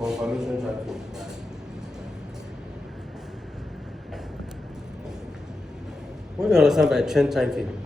Confirmation trend frame. What do you understand by trend time frame?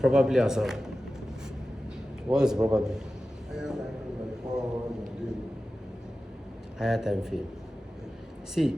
Probably as well. What is probably? Higher time frame. See,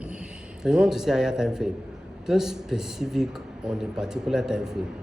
when you want to say higher time frame, don't specific on a particular time frame.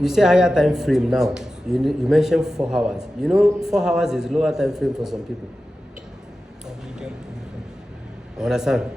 You say higher time frame now. You mentioned 4 hours. You know 4 hours is lower time frame for some people. Understand?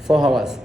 4 hours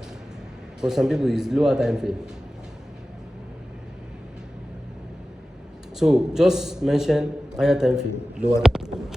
for some people is lower time frame. So just mention higher time frame, lower time frame.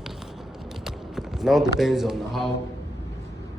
It now depends on how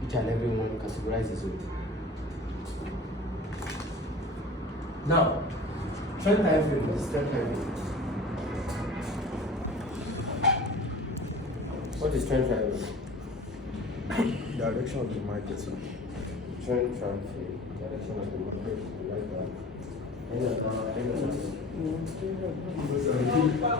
each and every one categorizes it. Now, trend time frame. What is trend time frame? What is trend time frame? Direction of the market. Trend time frame. Direction of the market. Like that.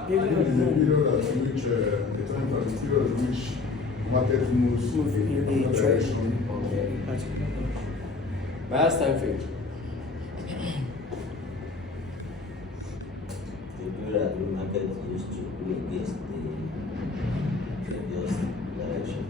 Period at which the time for the period at which market moves in a direction. Bias time frame. The period at which market used to go against the previous direction.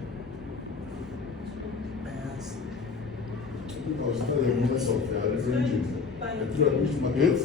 Because the moments of leveraging, the period at which market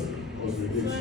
was reduced.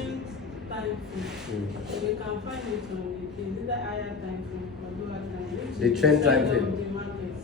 Time frame. So they can find it on the things, either higher time frame or lower time frame. The trend time Of frame. the market.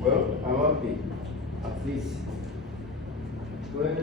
Well, I'm happy. At least when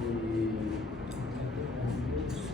the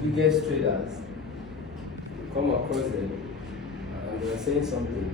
biggest traders come across them and they're saying something,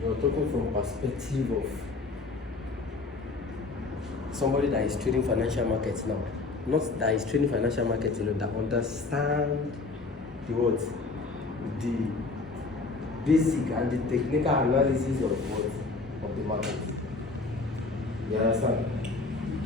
you're talking from perspective of somebody that is trading financial markets now. Not that is trading financial markets alone, that understand the what? The basic and the technical analysis of what? Of the market. You understand?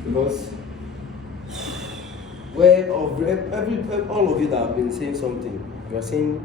Because all of you that have been saying something, you are saying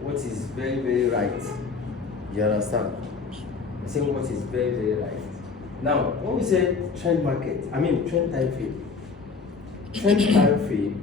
what is very, very right. You understand? You're saying what is very, very right. Now, when we say trend market, trend time frame. Trend time frame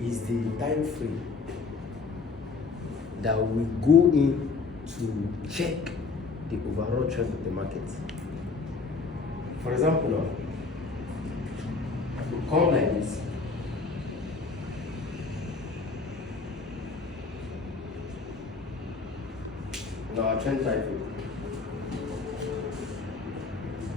is the time frame that we go in to check the overall trend of the market. For example, now, we come like this. Now, our trend time frame.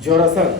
Do you understand?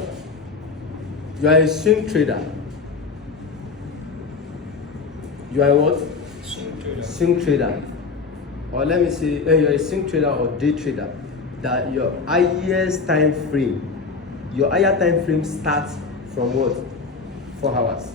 You are a swing trader. You are a what? Swing trader. Or let me say, you are a swing trader or day trader. That your highest time frame, your higher time frame starts from what? 4 hours.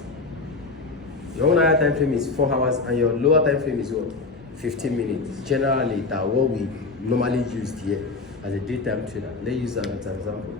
Your own higher time frame is 4 hours, and your lower time frame is what? 15 minutes. Generally, that's what we normally use here as a daytime trader. Let's use that as an example.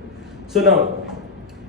So now,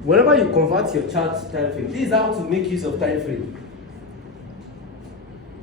whenever you convert your chart time frame, this is how to make use of time frame.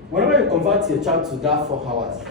Whenever you convert your chart to that 4 hours,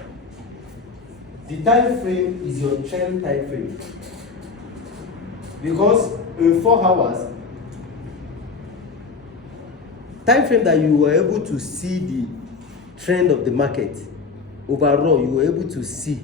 the time frame is your trend time frame. Because in 4 hours, time frame that you were able to see the trend of the market, overall, you were able to see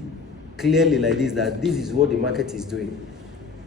clearly like this, that this is what the market is doing.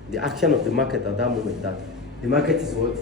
The action of the market at that moment, that the market is what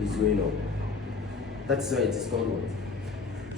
is going on. That's why it is called what?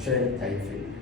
Trend time frame.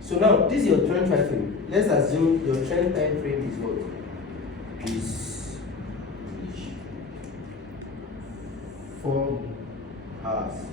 So now, this is your trend time frame. Let's assume your trend time frame is what? Is 4 hours.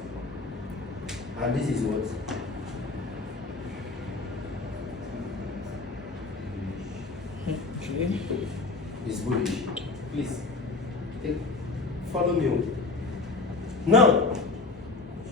And this is what? Is bullish. Please, follow me. Now,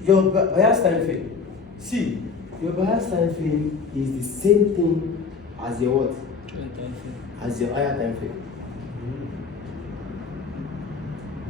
your bias time frame. See, your bias time frame is the same thing as your what? As your higher time frame.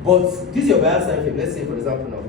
But this is your bias time frame. Let's say, for example, now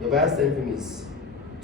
your bias time frame is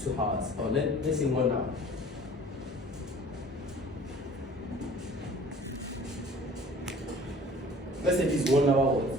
2 hours, or let's say 1 hour. Let's say this is 1 hour what?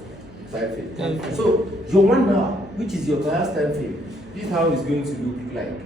Time frame. So your 1 hour, which is your bias time frame, this is how it's going to look like.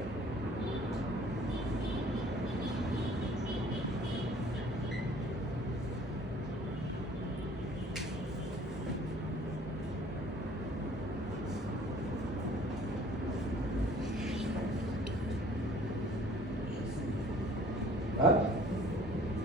Huh?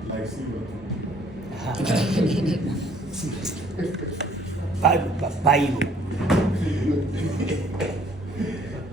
Like silver. Bayo.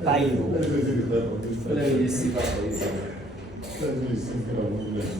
Bayo. Let's see the type of this. Let me just see that for you. Let's do the same kind of movement.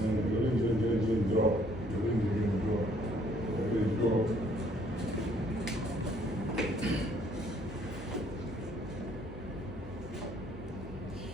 And the ring drop. The ring drop. The ring drop.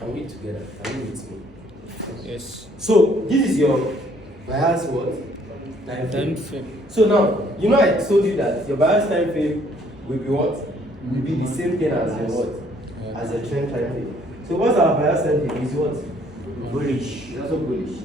Are we together? Are you with me? Yes. So this is your bias what? Time Time frame. frame. So now, you know I told you that your bias time frame will be what? Will be the same thing as your what? As a trend time frame. So what's our bias time frame? Is what? Bullish. It's also bullish.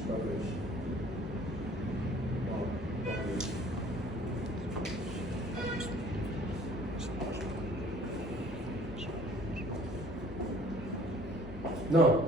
Now,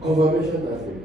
confirmation time frame.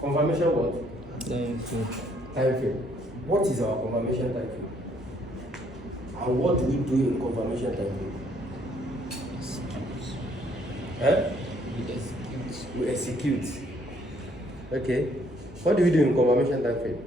Confirmation what? Time frame. Time frame. What is our confirmation time frame? And what do we do in confirmation time frame? Eh? We execute. Okay. What do we do in confirmation time frame?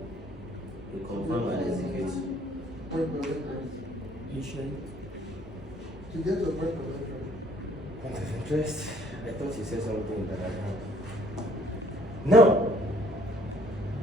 We confirm and execute. To get to a point of interest. Point of interest. I thought you said something that I have. Now,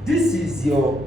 this is your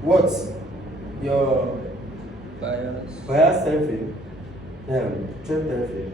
what? Your bias time frame. Trend time frame.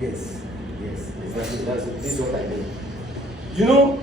Yes, exactly. This is what I mean. You know,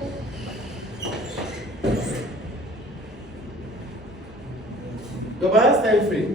your bias time frame.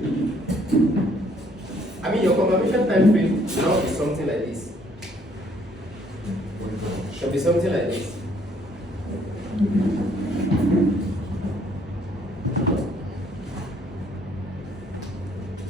I mean, your confirmation time frame should not be something like this. Should be something like this.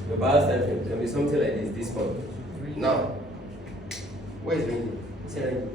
The bias time frame can be something like this point. Now, where is ringing? Is it ringing?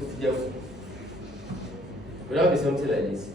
Put it down. Will that be something like this?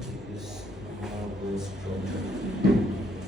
Because now goes from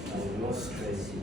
I will not stress you.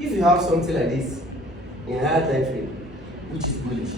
If you have something like this in higher time frame, which is bullish,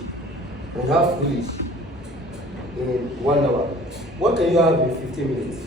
and you have bullish in 1 hour, what can you have in 15 minutes?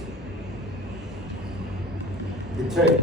The trend.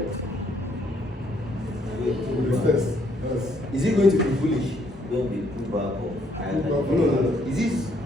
With the test. Yes. Is it going to be bullish? when we pull back of higher Pull time back. No.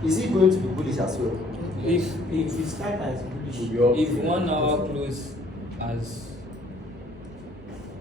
Is it going to be bullish as well? If It start as bullish. Will be up if to- 1 hour close as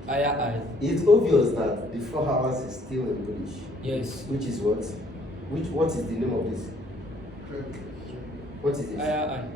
higher high, It's obvious that the 4 hours is still in bullish. yes, Which is what? What is the name of this? What is it? higher high.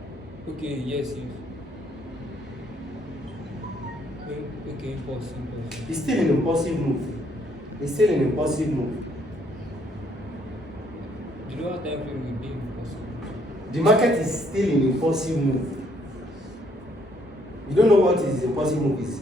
Okay, yes, yes. Okay, impulse. It's still an impulsive move. It's still an impulsive move. The lower time frame will be impossible. The market is still an impulsive move. You don't know what is impulsive move is?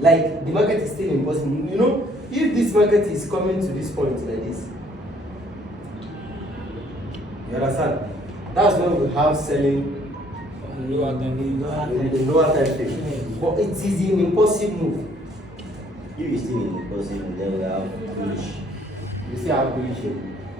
Like the market is still impulsive move. You know, if this market is coming to this point like this, you understand? That's when we have selling Lower time frame. in the lower time frame. But it is an impulsive move. if you still in the position, then we have bullish You see how bullish it is.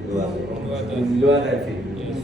lower. Lower In time. the lower time frame.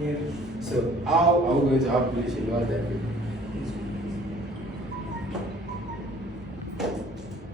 Yes. So how are we going to have bullish in lower time frame?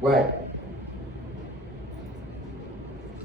Why?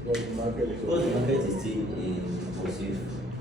Because the market is Because the market is still in positive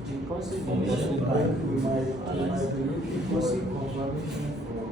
Impulsive formation. we might be looking for a confirmation for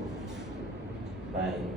Buying.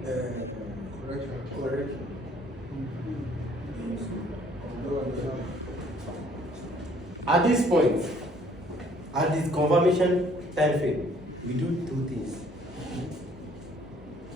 correction. At this point, at the confirmation time frame, we do two things.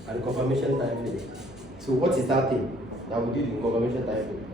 At the confirmation time frame. So what is that thing that we did in confirmation time frame?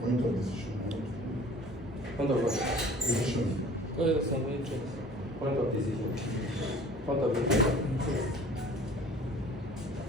point of decision. Point of what? Decision. Oh, some interest. Point of decision. Point of interest.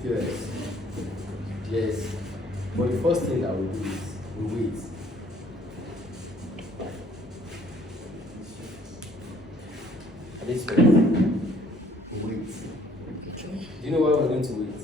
Yes. Yes. But the first thing that we do is we wait. At this point, we wait. Do you know why we're going to wait?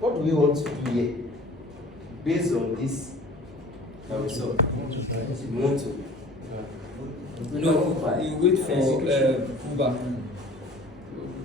What do we want to do here? Based on this that we saw. We want to. No, you wait for pullback.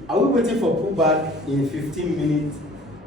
Are we waiting for pullback in 15 minutes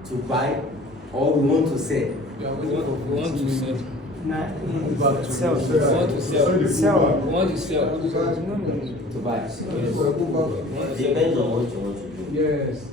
to buy, or we want to sell? We want to sell. Sell. We want to sell. Sell. We want to sell. To buy. Yes. We want to Depends sell. on what you want to do. Yes.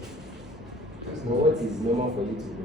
But what is normal for you to do?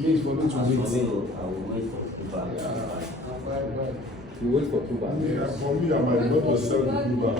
Means for me As to for me, wait. I will wait for pullback. You wait for pullback. Yeah, for me, I might not to sell the Cuba.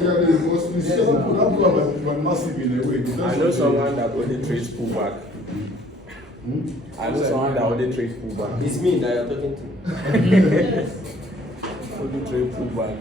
Yeah, they mostly sell. That Cuba might massive in a way. It I depends know on someone that only trades pullback. I know someone that only trades pullback. It's me that you're talking to. Only trade pullback.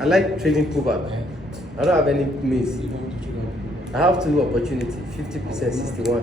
I like trading pullback. I don't have any miss. I have two opportunities, 50%, 61.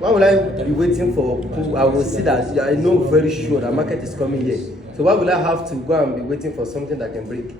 Why would I be waiting for pull? I will see that I know very sure that market is coming here. So why would I have to go and be waiting for something that can break?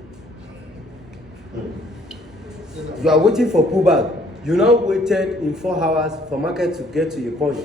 You are waiting for pullback. You now waited in 4 hours for market to get to your point.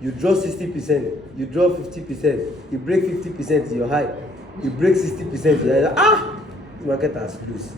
You draw 60%, you draw 50%, you break 50% your high, you break 60%, you're like, the market has loose.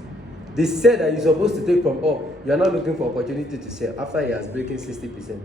They said that you're supposed to take from up. You are now looking for opportunity to sell after he has breaking 60%.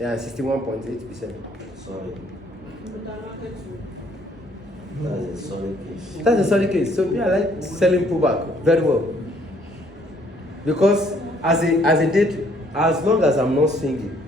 Yeah, 61.8%. Sorry, But the market will. that's a solid case. That's a solid case. So yeah, I like selling pullback very well. Because as a date, as long as I'm not swinging,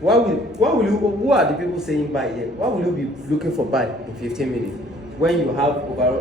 why will you, who are the people saying buy here? Why will you be looking for buy in 15 minutes when you have over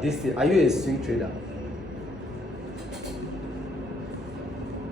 this thing? Are you a swing trader?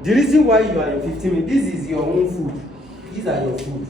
The reason why you are in 15 minutes, this is your own food. These are your food.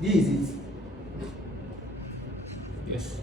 This is it. Yes.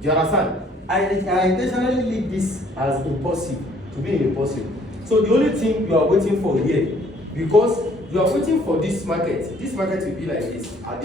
Do you understand? I intentionally leave this as impossible, to be impossible. So the only thing you are waiting for here, because you are waiting for this market will be like this at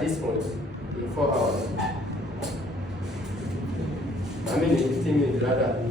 this point in 4 hours. I mean in 15 minutes rather.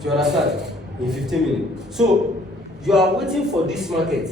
Do you understand? In 15 minutes. So you are waiting for this market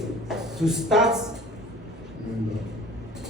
to start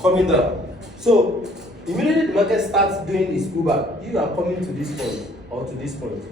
coming down. So immediately the market starts doing its pullback, you are coming to this point or to this point.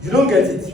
You don't get it.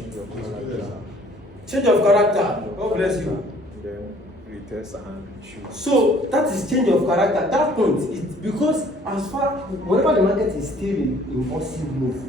Change of character. God bless you. Then retest and shoot. So that is change of character. That point is because as far whenever the market is still in impulsive move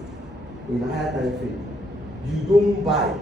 in a higher time frame, you don't buy.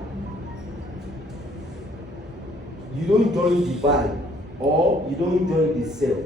You don't join the buy or you don't join the sell.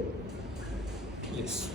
Yes.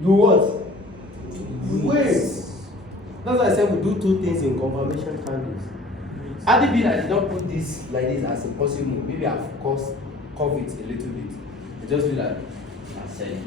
You what? You wait. That's why I said we do two things in confirmation candles. Had it been I did not put this like this as a possible move, maybe I've curved it a little bit. It just be like I said,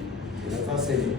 not selling.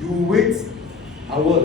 You wait and what?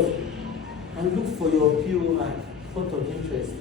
And look for your POI, point of interest,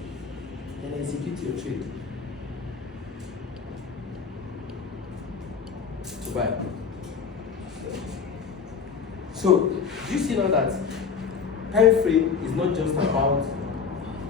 and execute your trade. To buy. So, do you see now that time frame is not just about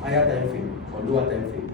higher time frame or lower time frame?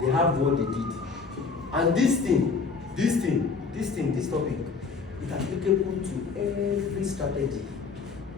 They have what they did. And this topic, it's applicable to every strategy.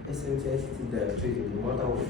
SMT, the trading, no matter what.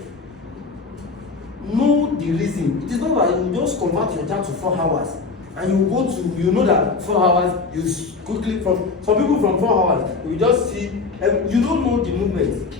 Know the reason. It is not that you just convert your chart to 4 hours and you go to, you know that 4 hours, you quickly, from some people from 4 hours, you just see, you don't know the movement.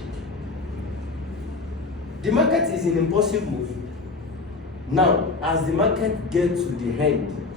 The market is in impulsive move. Now, as the market gets to the end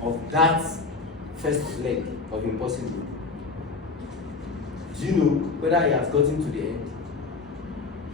of that first leg of impulsive move, do you know whether it has gotten to the end?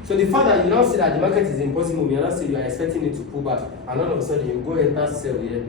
So the fact that you now see that the market is impulsive move, you now say you are expecting it to pull back, and all of a sudden you go enter sell here,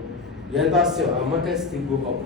you enter sell, and market still go up.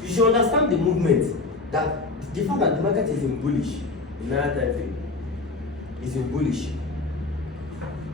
You should understand the movement, that the fact that the market is in bullish in another time frame, is in bullish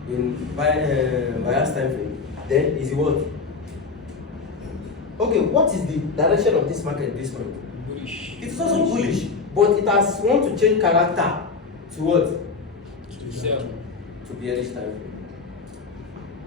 in bias time frame, then is it what? Okay, what is the direction of this market at this point? Bullish. It is also bullish, but it has want to change character to what? To sell. To bearish time frame.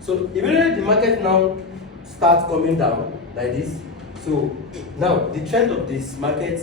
So immediately the market now starts coming down like this. So now the trend of this market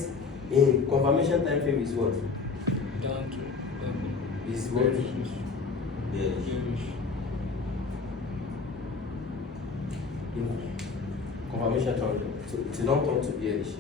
in confirmation time frame is what? Down to Is what? Bearish. In confirmation time frame. So it will not turn to bearish.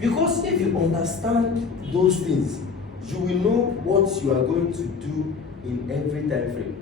Because if you understand those things, you will know what you are going to do in every time frame.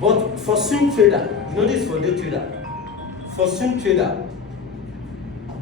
But for swing trader, you know this for day trader. For swing trader,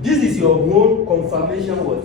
this is your own confirmation what?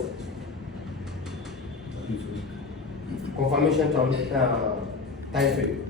Confirmation time frame.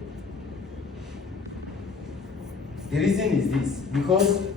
The reason is this, because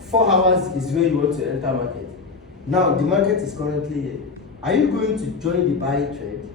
4 hours is where you want to enter market. Now the market is currently here. Are you going to join the buy trade?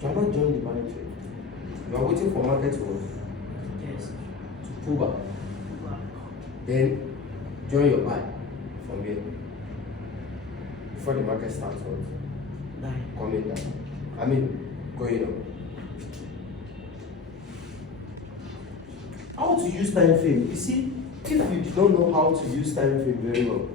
You are not joining the buy trade. You are waiting for market to what? Yes. To pull back. Then join your buy from here. Before the market starts what? Coming down. I mean going up. How to use time frame? You see, if you don't know how to use time frame very well,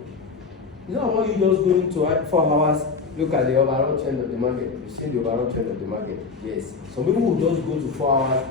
you know how you just go into 4 hours, look at the overall trend of the market. You see the overall trend of the market. Yes. Some people will just go to 4 hours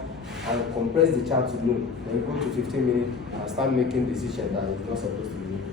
and compress the chart to know. Then go to 15 minutes and start making decisions that it's not supposed to be made.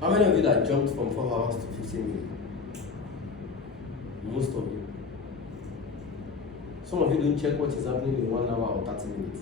How many of you that jumped from 4 hours to 15 minutes? Most of you. Some of you don't check what is happening in 1 hour or 30 minutes.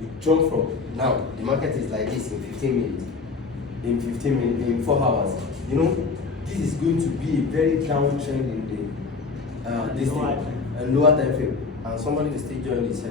You jump from now, the market is like this in 15 minutes. In 15 minutes, in 4 hours. You know, this is going to be a very downtrend in the lower time frame. And somebody will still join this.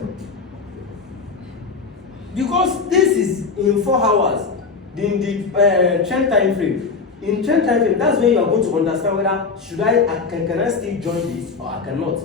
Because this is in 4 hours in the trend time frame. In trend time frame, that's when you are going to understand whether can I still join this or I cannot.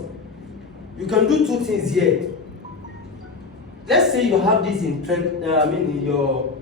You can do 2 things here. Let's say you have this in trend, in your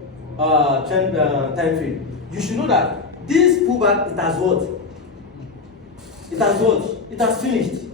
trend time frame. You should know that this pullback, it has what? It has what? It has finished.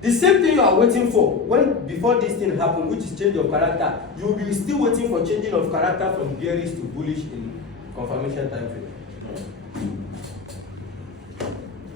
The same thing you are waiting for before this thing happen, which is change of character, you will be still waiting for changing of character from bearish to bullish in confirmation time frame.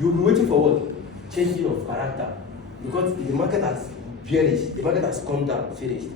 You will be waiting for what? Changing of character, because the market has bearish, the market has come down, finished.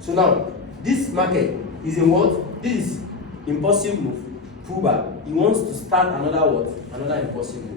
So now this market is in what? This is impulsive move, pullback. He wants to start another what? Another impulsive move.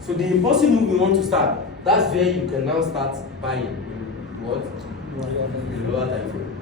So the impulsive move we want to start, that's where you can now start buying in what? In lower time frame.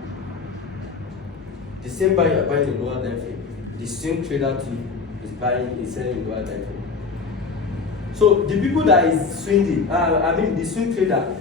The same buyer buying in lower time frame. The same trader too is selling in lower time frame. So the people that is swinging, the swing trader,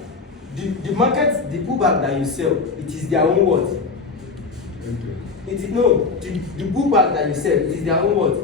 the market, the pullback that you sell, it is their own what? It is no, the pullback that you sell, it is their own what?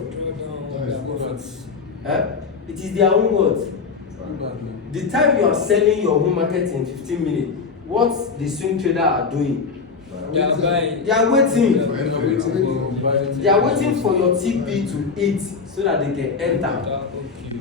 It is their own what? The time you are selling your home market in 15 minutes, what the swing trader are doing? They are buying. They are waiting. They They are waiting for your TP to eat so that they can enter. Okay.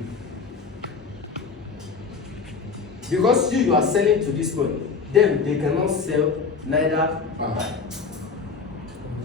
Because you are selling to this point, them they cannot sell neither buy.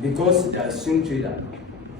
Because they are swing trader,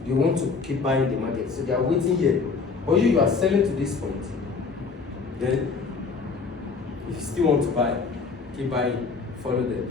they want to keep buying the market, so they are waiting here. But you are selling to this point, then if you still want to buy, keep buying, follow them.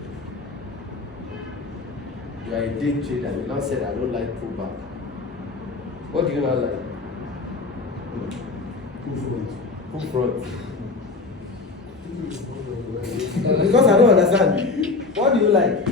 You are a day trader, you now said I don't like pullback. What do you not like? Pull front. Because I don't understand. What do you like?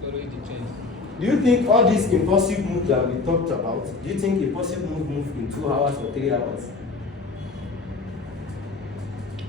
Follow the trend. Do you think all these impulsive moves that we talked about, do you think impulsive move in 2 hours or 3 hours?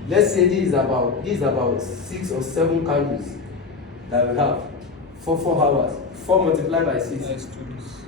Let's say this is about 6 or 7 candles that we have for 4 hours. 4 multiplied by 6. Let's do this.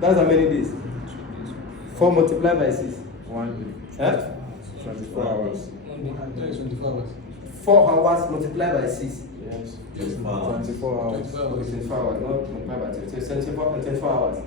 That's how many days? 2 days. 4 multiplied by 6. 1 day. Huh? 24 hours. 1 day. 24 hours. 4 hours multiplied by 6. Yes. 24 hours. 24 hours. 24 hours, not multiplied by 2. So 24 hours.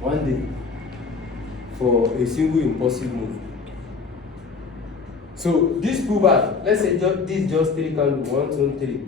1 day for a single impulsive move. So this pullback, let's say this just 3 candles, 1, 2, 3.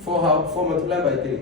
4 multiplied by 3.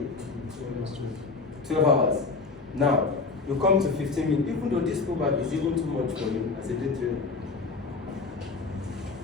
12 hours. Now you come to 15 minutes. Even though this pullback is even too much for you as a day trader,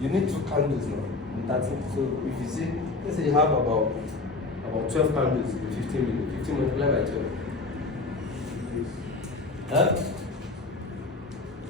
you need 2 candles now. In 30. So if you see, let's say you have about 12 candles in 15 minutes. 15 multiplied by 12. Huh?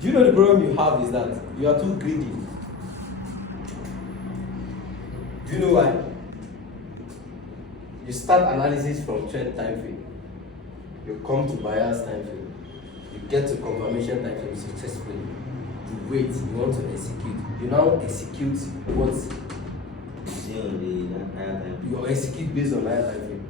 Do you know the problem you have is that you are too greedy? Do you know why? You start analysis from trend time frame. You come to buyer's time frame. You get to confirmation time frame successfully. You wait, you want to execute. You now execute what See on the higher time. you execute based on higher time frame.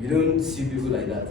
You don't see people like that.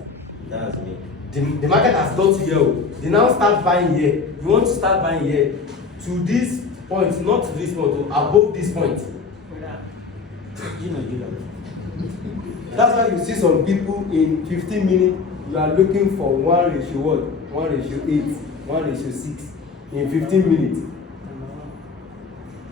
That's me. The market has got here. They now start buying here. You want to start buying here to this point, not to this point, above this point. That's why you see some people in 15 minutes, you are looking for 1:1, 1:8, 1:6 in 15 minutes.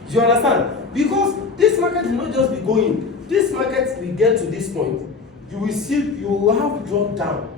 Do you understand? Because this market will not just be going. This market will get to this point. You will see, you will have drop down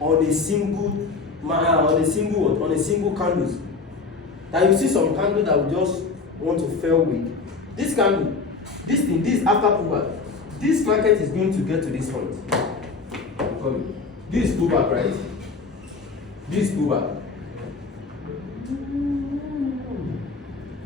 on a single candles. That you see some candle that will just want to fail with. This candle, this after pullback, this market is going to get to this point. This is pullback, right? This is pullback.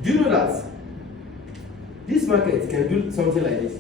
Do you know that this market can do something like this?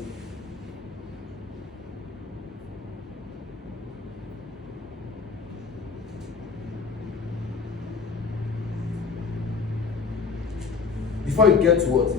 before you get to what?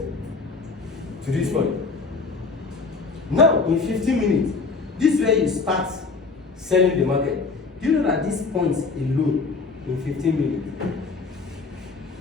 To this point. Now, in 15 minutes, this is where you start selling the market. Do you know that this point alone, in 15 minutes,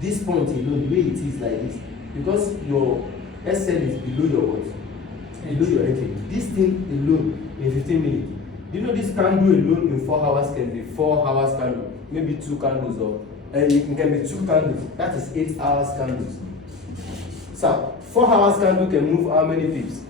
this point alone, the way it is like this, because your SL is below your what? Below your entry. This thing alone, in 15 minutes. Do you know this candle alone in 4 hours can be 4 hours candle, maybe 2 candles, or it can be 2 candles. That is 8 hours candles. So 4 hours candle can move how many pips?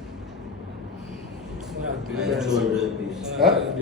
Huh?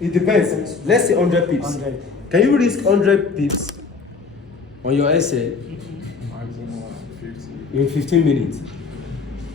It depends. Let's say 100 pips. 100. Can you risk 100 pips on your SL Maximum 50. in 15 minutes?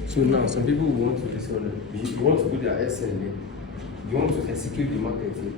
So now some people want to risk 100. You want to put their SL there. You want to execute the market here.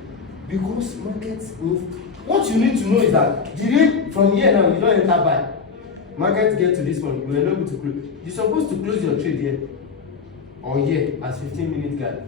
Because markets move. What you need to know is that the rate from here now, you don't enter buy. Market get to this one, you are not able to close. You're supposed to close your trade here or here as 15-minute guy.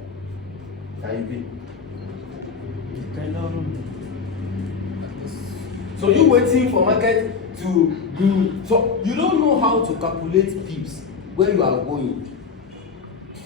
Can you be? So you waiting for market to do, so you don't know how to calculate pips where you are going.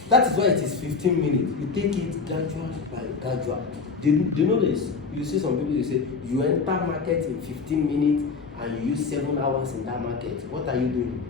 That is why it is 15 minutes. You take it gradual by gradual. Do you know this? You see some people, you say you enter market in 15 minutes and you use 7 hours in that market. What are you doing?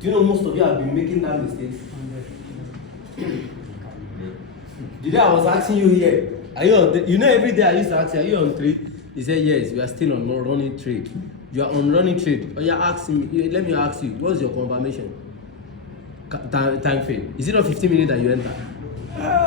Do you know most of you have been making that mistake? The day I was asking you here, are you on you know every day I used to ask you, are you on trade? He said yes, we are still on running trade. You are on running trade. Oh, you're asking me, let me ask you, what's your confirmation? Time frame. Is it not 15 minutes that you enter?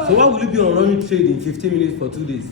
So why will you be on running trade in 15 minutes for 2 days?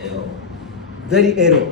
Error. Very error.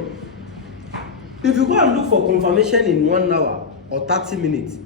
If you go and look for confirmation in 1 hour or 30 minutes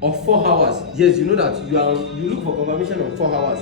or 4 hours, yes, you know that you look for confirmation on 4 hours.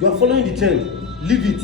You are following the trend. Leave it.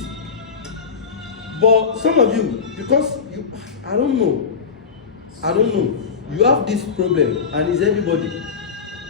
But some of you, because you, I don't know. You have this problem, and it's everybody.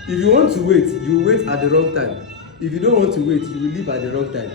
If you want to wait, you wait at the wrong time. If you don't want to wait, you will leave at the wrong time.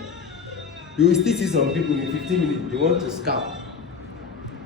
You will still see some people in 15 minutes, they want to scalp.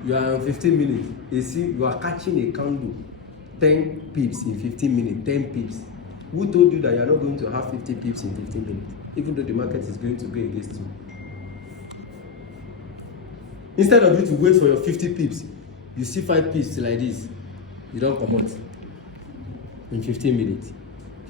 You are in 15 minutes, you see, you are catching a candle, 10 pips in 15 minutes, 10 pips. Who told you that you are not going to have 50 pips in 15 minutes, even though the market is going to go against you? Instead of you to wait for your 50 pips, you see 5 pips like this, you don't come out in 15 minutes.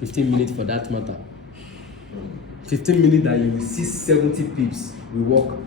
15 minutes for that matter. 15 minutes that you will see 70 pips will work,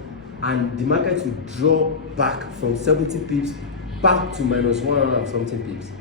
and the market will draw back from 70 pips back to minus 100 and something pips.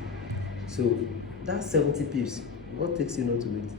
So that's 70 pips. What takes you not to wait?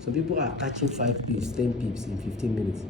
Some people are catching 5 pips, 10 pips in 15 minutes.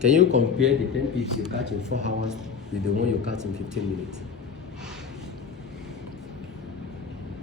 Can you compare the 10 pips you catch in 4 hours with the one you catch in 15 minutes?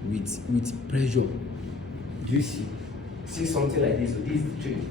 With pressure. Do you see something like this? So this is the trade.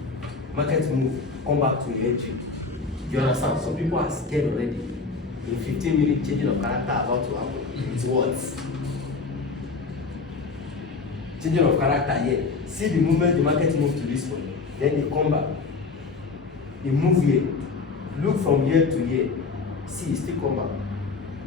Market move, come back to your entry. You understand? Some people are scared already. In 15 minutes, changing of character about to happen. It's what? Changing of character here. See the movement, the market move to this point. Then they come back. They move here. Look from here to here. See, still come back.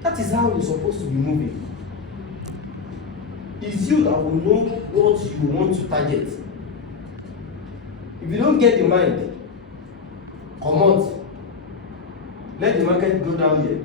That is how you're supposed to be moving. It's you that will know what you want to target. If you don't get the mind, come out. Let the market go down here.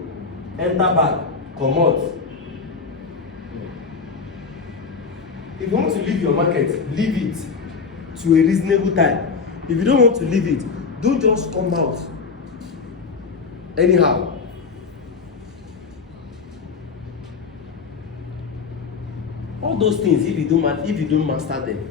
Enter back, come out. If you want to leave your market, leave it to a reasonable time. If you don't want to leave it, don't just come out anyhow. All those things, if you don't master them,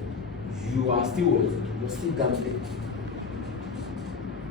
you are still what? You're still gambling.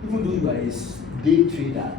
Even though you are a day trader,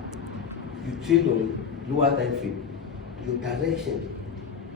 you trade on lower time frame. Your direction,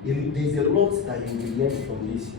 there's a lot that you will learn from this.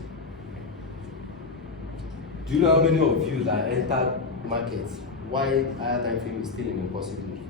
Do you know how many of you that entered markets why higher time frame is still an impossibility?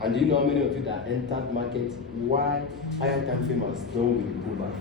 And do you know how many of you that entered markets why higher time frame has done with the pullback?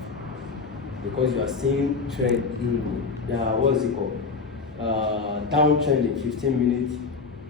Because you are seeing trend in what's it called? Downtrend in 15 minutes.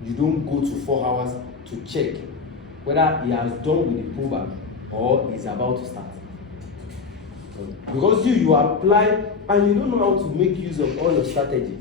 You don't go to 4 hours to check whether he has done with the pullback or is about to start. Because you apply and you don't know how to make use of all your strategies.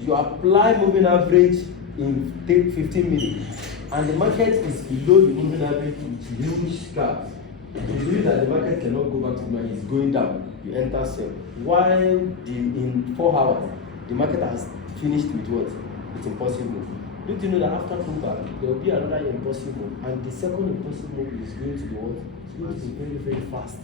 You apply moving average in 15 minutes and the market is below the moving average with huge gaps. You believe that the market cannot go back to normal, it's going down, you enter sell. While in 4 hours, the market has finished with what? It's impossible. Don't you know that after pullback, there will be another impossible, and the second impossible is going to be what? It's going to be very, very fast.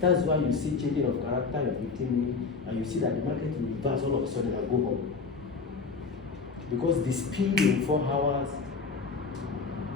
That's why you see changing of character in 15 minutes, and you see that the market will reverse all of a sudden and go up. Because the speed in 4 hours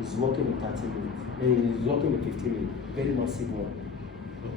is working in 30 minutes, and is working in 15 minutes. Very massive one.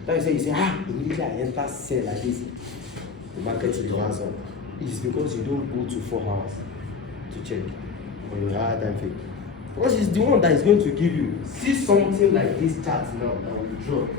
Then you say, immediately I enter sell like this, the market will reverse up. It's because you don't go to 4 hours to check on your higher time frame. Because it's the one that is going to give you. See something like this chart now that will drop.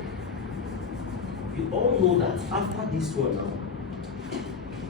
We all know that after this one now,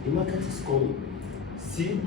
the market is coming. See,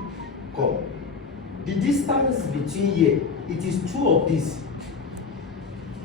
come. The distance between here, it is 2 of this.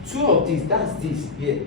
2 of this, that's this here.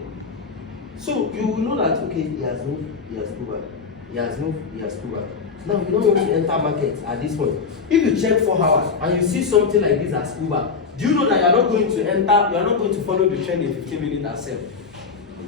So you will know that okay, he has moved, he has pulled back. He has moved, he has pulled back. Now you don't want to enter market at this point. If you check 4 hours and you see something like this as pullback, do you know that you are not going to enter, you are not going to follow the trend in 15 minutes as sell?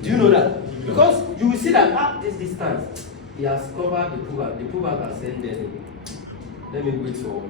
Do you know that? Because you will see that at this distance, he has covered the pullback. The pullback has ended. Let me wait for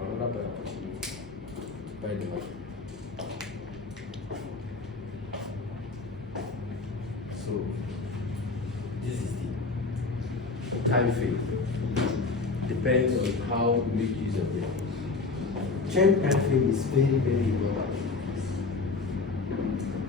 another buy opportunity. Buy the market. So this is the time frame. Depends on how you make use of it. Trend time frame is very, very important.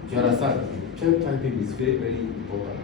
Do you understand? Trend time frame is very, very important.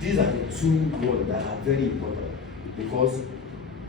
These are the 2 ones that are very important because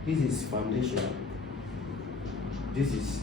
this is foundation. This is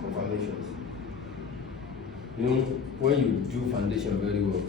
confirmations. You know, when you do foundation very well,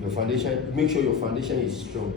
your foundation, make sure your foundation is strong.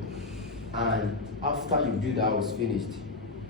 And after you build the house finished,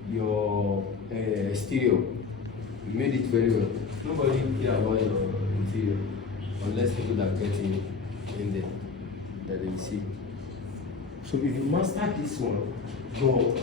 your exterior, you made it very well. Nobody care about your interior unless people that get in there that they see. So if you master this one, your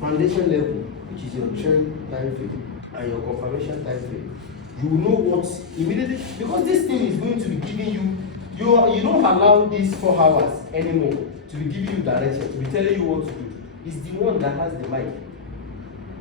foundation level, which is your trend time frame and your confirmation time frame, you will know what immediately, because this thing is going to be giving you, you don't allow these 4 hours anymore to be giving you direction, to be telling you what to do. It's the one that has the mic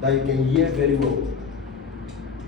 that you can hear very well.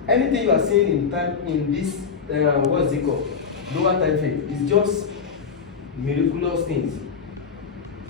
Anything you are saying in time in this what's it called? Lower time frame is just miraculous things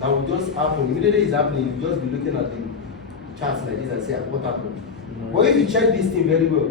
that will just happen. Immediately it's happening, you just be looking at the charts like this and say what happened. Mm-hmm. But if you check this thing very well,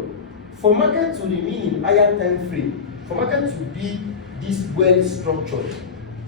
for market to remain in higher time frame, for market to be this well structured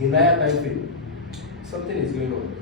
in higher time frame, something is going on.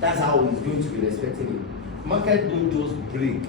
That's how it's going to be respecting it. Market don't just break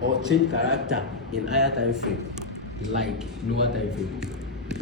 or change character in higher time frame like lower time frame.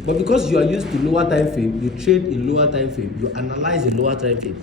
But because you are used to lower time frame, you trade in lower time frame, you analyze in lower time frame,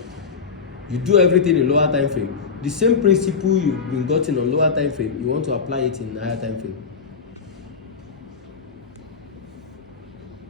you do everything in lower time frame. The same principle you've been gotten on lower time frame, you want to apply it in higher time frame.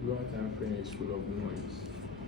Lower time frame is full of noise.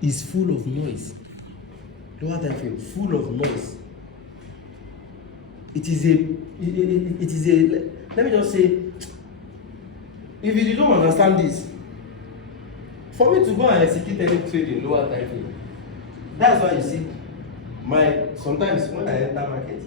It's full of noise. Lower time frame, full of noise. It is a, let me just say, if you don't understand this, for me to go and execute any trade in lower time frame, that's why you see, sometimes when I enter market,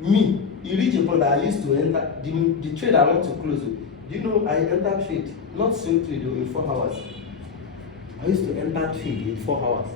you reach a point that I used to enter, the trade I want to close, do you know I enter trade, not swing trade in 4 hours. I used to enter trade in 4 hours.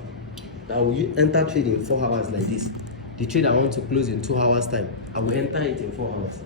I will enter trade in 4 hours like this. The trade I want to close in 2 hours time, I will enter it in 4 hours.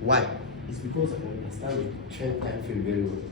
Why? It's because I understand the trend time frame very well.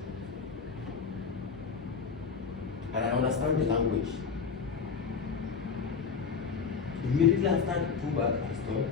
And I understand the language. Immediately after the pullback is done,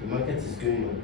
the market is going on.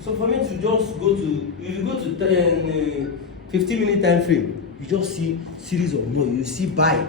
So for me to just go to, if you go to 15-minute time frame, you just see series of noise. You see buy,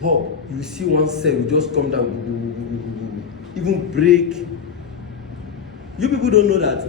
you see one sell, you just come down, even break You people don't know that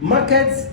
markets,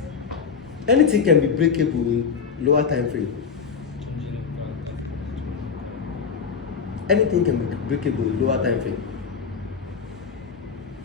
anything can be breakable in lower time frame. Anything can be breakable in lower time frame.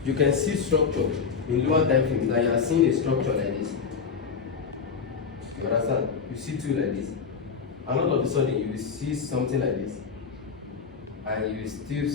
You can see structure in lower time frame. Like you are seeing a structure like this. You understand? You see two like this, and all of a sudden you will see something like this, and you will still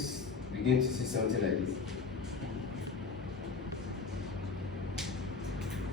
begin to see something like this.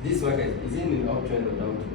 This market is it in uptrend or downtrend?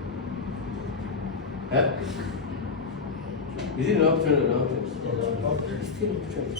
Huh? Is it in uptrend or downtrend? It's still uptrend.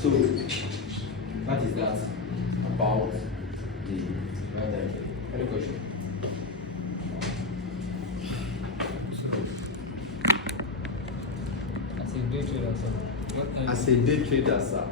So that is that about the right time frame. Any question? As a day trader, sir, what time? As a day trader, sir.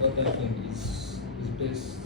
What time frame is best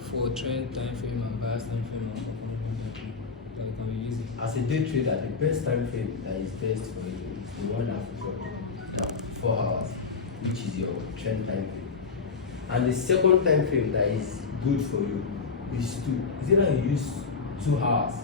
for trend time frame and bias time frame and performance time frame that you can be using? As a day trader, the best time frame that is best for you is the one after 4 hours, which is your trend time frame. And the second time frame that is good for you is 2. Is either you use 2 hours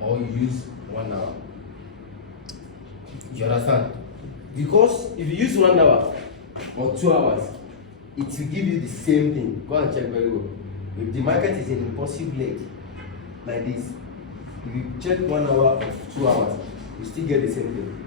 or you use 1 hour. You understand? Because if you use 1 hour or 2 hours, it will give you the same thing. Go and check very well. If the market is an impulsive leg like this, if you check 1 hour or 2 hours, you still get the same thing.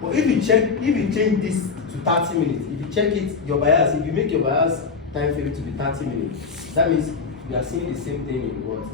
But if you change this to 30 minutes, if you check it, your bias, if you make your bias time frame to be 30 minutes, that means you are seeing the same thing in what?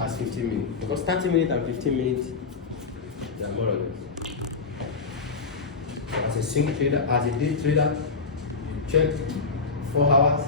As 15 minutes. Because 30 minutes and 15 minutes, they are more or less. As a swing trader, as a day trader, you check 4 hours,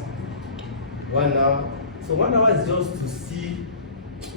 1 hour. So 1 hour is just to see,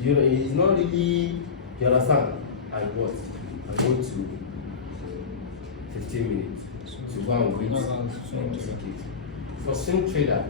you know, it's not really, you understand, and what? And go to 15 minutes to go and wait. For swing trader,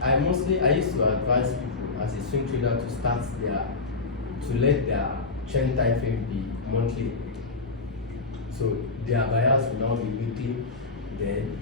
I used to advise people as a swing trader to let their trend time frame be monthly. So their buyers will now be weekly, then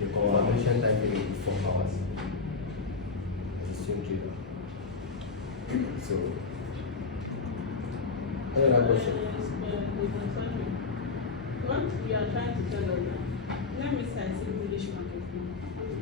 the confirmation time frame will be 4 hours. As a swing trader. So, another question. What we are trying to tell us that, let me say I see bullish market now,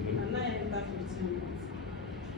and now I enter 15 minutes.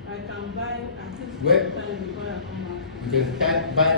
I can buy at least 4 times before I come out. You can buy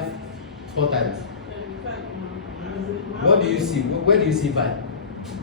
4 times. Before I come out. What do you see? Where do you see buy?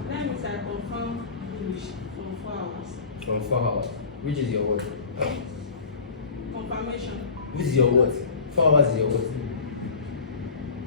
Let me say I confirm bullish for 4 hours. From 4 hours. Which is your what? Confirmation Which is your what? 4 hours is your what?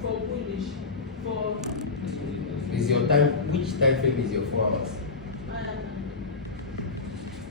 for bullish for Is your time, which time frame is your 4 hours?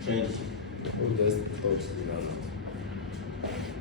Trend, We just touch the number.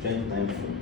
trend time frame.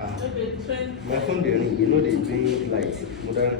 Ah, okay, trend. my phone they ring, you know they bring light. Modern